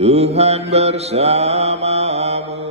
Tuhan bersamamu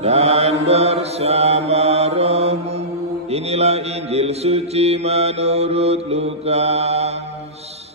dan bersama rohmu. Inilah Injil suci menurut Lukas.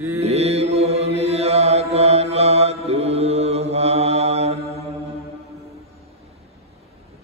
Dimuliakanlah Tuhan.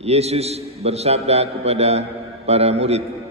Yesus bersabda kepada para murid,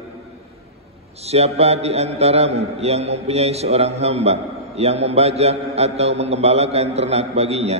"Siapa di antaramu yang mempunyai seorang hamba yang membajak atau mengembalakan ternak baginya,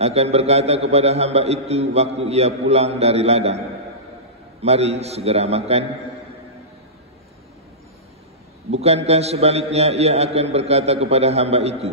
akan berkata kepada hamba itu waktu ia pulang dari ladang, 'Mari segera makan'? Bukankah sebaliknya ia akan berkata kepada hamba itu,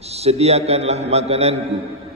'Sediakanlah makananku,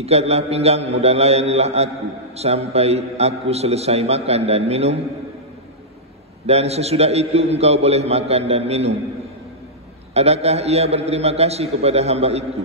ikatlah pinggangmu dan layanilah aku sampai aku selesai makan dan minum, dan sesudah itu engkau boleh makan dan minum'? Adakah ia berterima kasih kepada hamba itu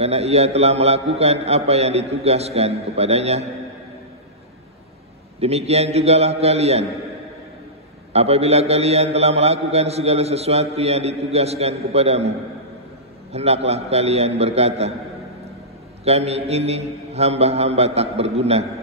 karena ia telah melakukan apa yang ditugaskan kepadanya? Demikian jugalah kalian. Apabila kalian telah melakukan segala sesuatu yang ditugaskan kepadamu, hendaklah kalian berkata, 'Kami ini hamba-hamba tak berguna.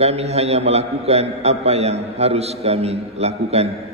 Kami hanya melakukan apa yang harus kami lakukan.'"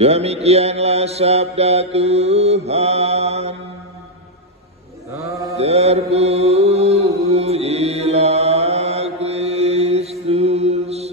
Demikianlah sabda Tuhan. Terpujilah Kristus.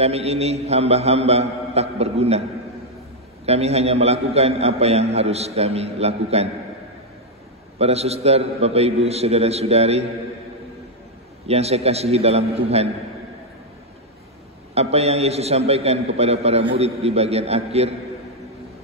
Kami ini hamba-hamba tak berguna. Kami hanya melakukan apa yang harus kami lakukan. Para suster, Bapak Ibu, saudara-saudari yang saya kasihi dalam Tuhan, apa yang Yesus sampaikan kepada para murid di bagian akhir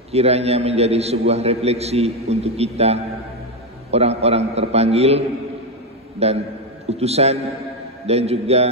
kiranya menjadi sebuah refleksi untuk kita, orang-orang terpanggil dan utusan, dan juga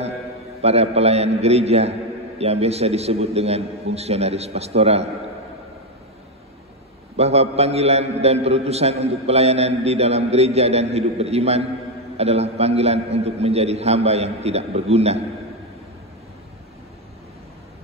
para pelayan gereja yang biasa disebut dengan fungsionaris pastoral, bahwa panggilan dan perutusan untuk pelayanan di dalam gereja dan hidup beriman adalah panggilan untuk menjadi hamba yang tidak berguna.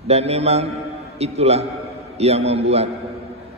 Dan memang itulah yang membuat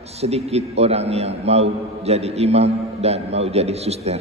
sedikit orang yang mau jadi imam dan mau jadi suster,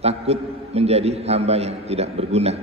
takut menjadi hamba yang tidak berguna.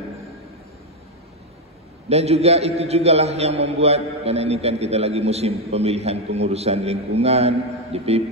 Dan juga itu jugalah yang membuat, karena ini kan kita lagi musim pemilihan pengurusan lingkungan, DPP,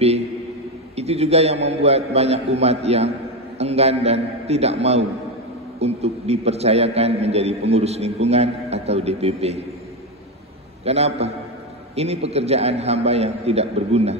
itu juga yang membuat banyak umat yang enggan dan tidak mau untuk dipercayakan menjadi pengurus lingkungan atau DPP. Kenapa? Ini pekerjaan hamba yang tidak berguna.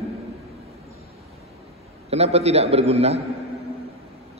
Kenapa tidak berguna?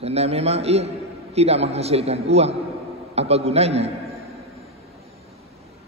Karena memang tidak menghasilkan uang. Apa gunanya?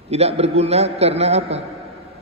Tidak berguna karena apa?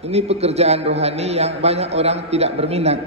Ini pekerjaan rohani yang banyak orang tidak berminat.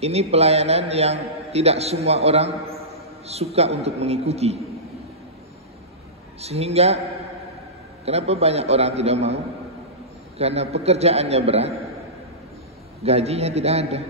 Ini pelayanan yang tidak semua orang suka untuk mengikuti. Sehingga kenapa banyak orang tidak mau? Karena pekerjaannya berat, gajinya tidak ada,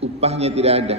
upahnya tidak ada.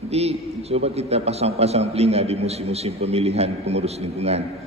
Nanti coba kita pasang-pasang telinga di musim-musim pemilihan pengurus lingkungan.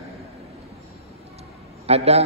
Ada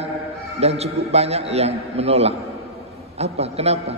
dan cukup banyak yang menolak. Apa? Kenapa?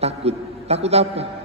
Takut. Takut apa?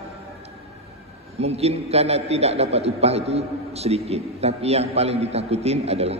Mungkin karena tidak dapat upah itu sedikit. Tapi yang paling ditakutin adalah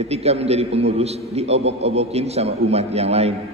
ketika menjadi pengurus diobok-obokin sama umat yang lain.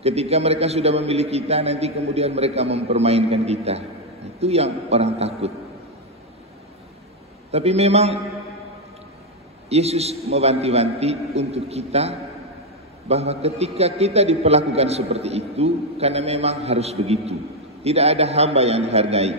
Ketika mereka sudah memilih kita, nanti kemudian mereka mempermainkan kita. Itu yang orang takut. Tapi memang Yesus mewanti-wanti untuk kita bahwa ketika kita diperlakukan seperti itu, karena memang harus begitu. Tidak ada hamba yang dihargai.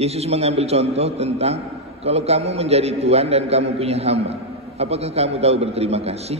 Yesus mengambil contoh tentang kalau kamu menjadi tuan dan kamu punya hamba, apakah kamu tahu berterima kasih?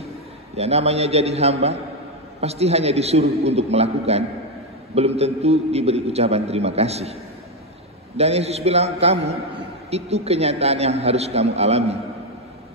Ya, namanya jadi hamba pasti hanya disuruh untuk melakukan, belum tentu diberi ucapan terima kasih. Dan Yesus bilang, kamu itu kenyataan yang harus kamu alami.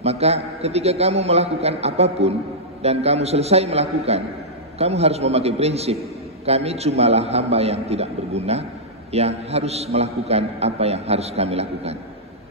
Maka ketika kamu melakukan apapun dan kamu selesai melakukan, kamu harus memakai prinsip, kami cumalah hamba yang tidak berguna yang harus melakukan apa yang harus kami lakukan.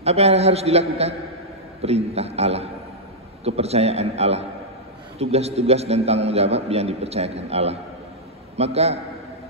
Apa yang harus dilakukan? Perintah Allah, kepercayaan Allah, tugas-tugas dan tanggung jawab yang dipercayakan Allah. Maka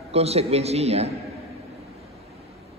konsekuensinya,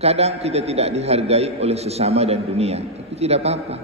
kadang kita tidak dihargai oleh sesama dan dunia, tapi tidak apa-apa.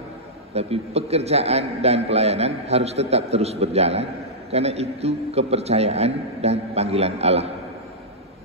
Tapi pekerjaan dan pelayanan harus tetap terus berjalan, karena itu kepercayaan dan panggilan Allah.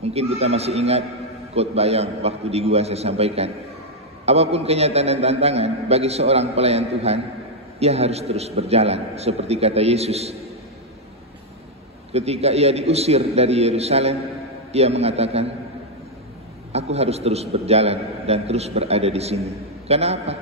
Mungkin kita masih ingat khotbah yang waktu di gua saya sampaikan. Apapun kenyataan dan tantangan bagi seorang pelayan Tuhan, ia harus terus berjalan. Seperti kata Yesus, ketika ia diusir dari Yerusalem, ia mengatakan, aku harus terus berjalan dan terus berada di sini. Kenapa?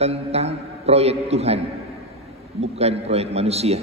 Tentang proyek Tuhan, bukan proyek manusia.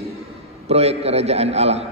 Proyek kerajaan Allah,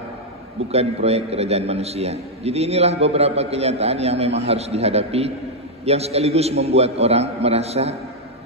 bukan proyek kerajaan manusia. Jadi inilah beberapa kenyataan yang memang harus dihadapi, yang sekaligus membuat orang merasa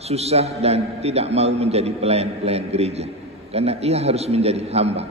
susah dan tidak mau menjadi pelayan-pelayan gereja. Karena ia harus menjadi hamba.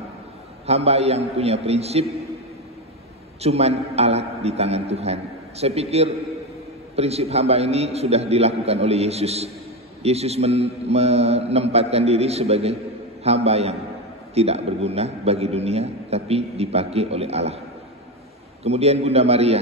Hamba yang punya prinsip cuman alat di tangan Tuhan. Saya pikir prinsip hamba ini sudah dilakukan oleh Yesus. Yesus menempatkan diri sebagai hamba yang tidak berguna bagi dunia, tapi dipakai oleh Allah. Kemudian Bunda Maria,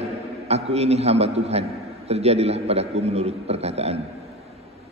aku ini hamba Tuhan, terjadilah padaku menurut perkataan.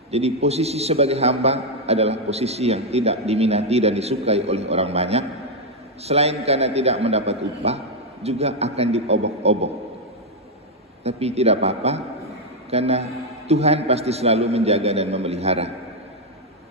Jadi posisi sebagai hamba adalah posisi yang tidak diminati dan disukai oleh orang banyak. Selain karena tidak mendapat upah, juga akan diobok-obok. Tapi tidak apa-apa, karena Tuhan pasti selalu menjaga dan memelihara.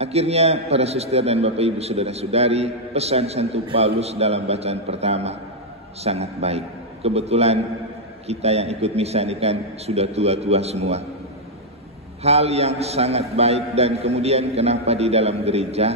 Akhirnya para suster dan Bapak Ibu saudara-saudari, pesan Santo Paulus dalam bacaan pertama sangat baik. Kebetulan kita yang ikut misa ini kan sudah tua-tua semua. Hal yang sangat baik, dan kemudian kenapa di dalam gereja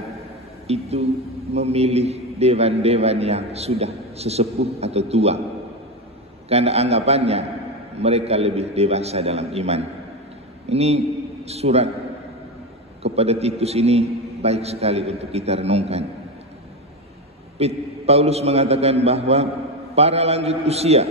itu memilih dewan-dewan yang sudah sesepuh atau tua? Karena anggapannya mereka lebih dewasa dalam iman. Ini surat kepada Titus ini baik sekali untuk kita renungkan. Paulus mengatakan bahwa para lanjut usia,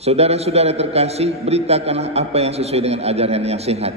saudara-saudara terkasih, beritakanlah apa yang sesuai dengan ajaran yang sehat,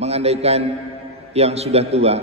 mengandaikan yang sudah tua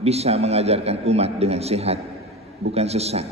bisa mengajarkan umat dengan sehat, bukan sesat.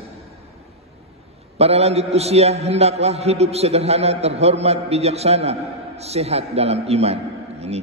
Para lanjut usia hendaklah hidup sederhana, terhormat, bijaksana, sehat dalam iman. Ini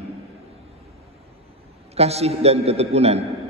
kasih dan ketekunan.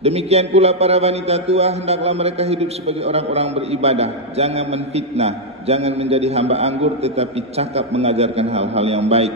Demikian pula para wanita tua, hendaklah mereka hidup sebagai orang-orang beribadah, jangan menfitnah, jangan menjadi hamba anggur, tetapi cakap mengajarkan hal-hal yang baik.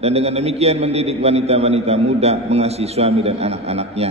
Dan dengan demikian mendidik wanita-wanita muda mengasihi suami dan anak-anaknya.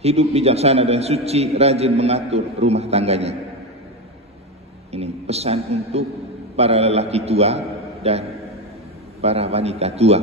Hidup bijaksana dan suci, rajin mengatur rumah tangganya. Ini pesan untuk para lelaki tua dan para wanita tua.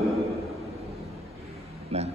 Nah,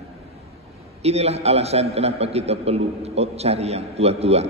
inilah alasan kenapa kita perlu cari yang tua-tua.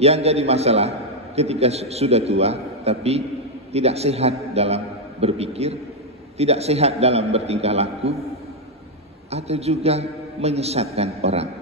Yang jadi masalah ketika sudah tua tapi tidak sehat dalam berpikir, tidak sehat dalam bertingkah laku, atau juga menyesatkan orang.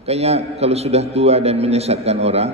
Makanya kalau sudah tua dan menyesatkan orang,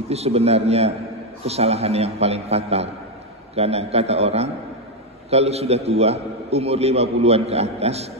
itu sebenarnya kesalahan yang paling fatal. Karena kata orang, kalau sudah tua, umur 50-an ke atas,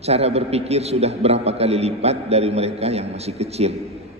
cara berpikir sudah berapa kali lipat dari mereka yang masih kecil.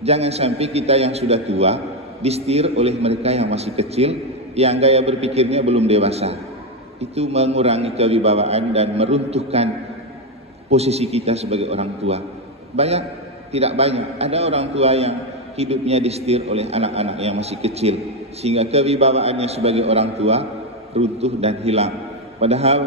Jangan sampai kita yang sudah tua disetir oleh mereka yang masih kecil, yang gaya berpikirnya belum dewasa. Itu mengurangi kewibawaan dan meruntuhkan posisi kita sebagai orang tua. Tidak banyak, ada orang tua yang hidupnya disetir oleh anak-anak yang masih kecil, sehingga kewibawaannya sebagai orang tua runtuh dan hilang. Padahal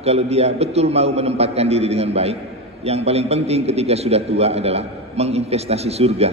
kalau dia betul mau menempatkan diri dengan baik, yang paling penting ketika sudah tua adalah menginvestasi surga.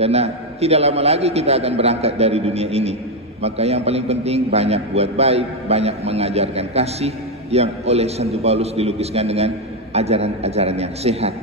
Karena tidak lama lagi kita akan berangkat dari dunia ini. Maka yang paling penting banyak buat baik, banyak mengajarkan kasih yang oleh Santo Paulus dilukiskan dengan ajaran-ajaran yang sehat,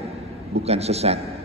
bukan sesat.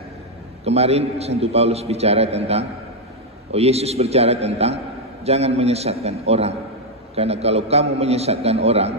Kemarin Santo Paulus bicara tentang, Yesus berbicara tentang jangan menyesatkan orang. Karena kalau kamu menyesatkan orang,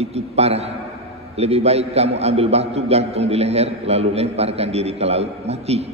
itu parah. Lebih baik kamu ambil batu gantung di leher lalu lemparkan diri ke laut, mati,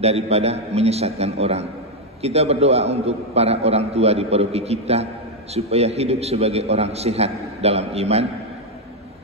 daripada menyesatkan orang. Kita berdoa untuk para orang tua di paroki kita, supaya hidup sebagai orang sehat dalam iman,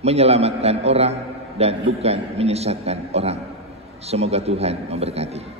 menyelamatkan orang dan bukan menyesatkan orang. Semoga Tuhan memberkati.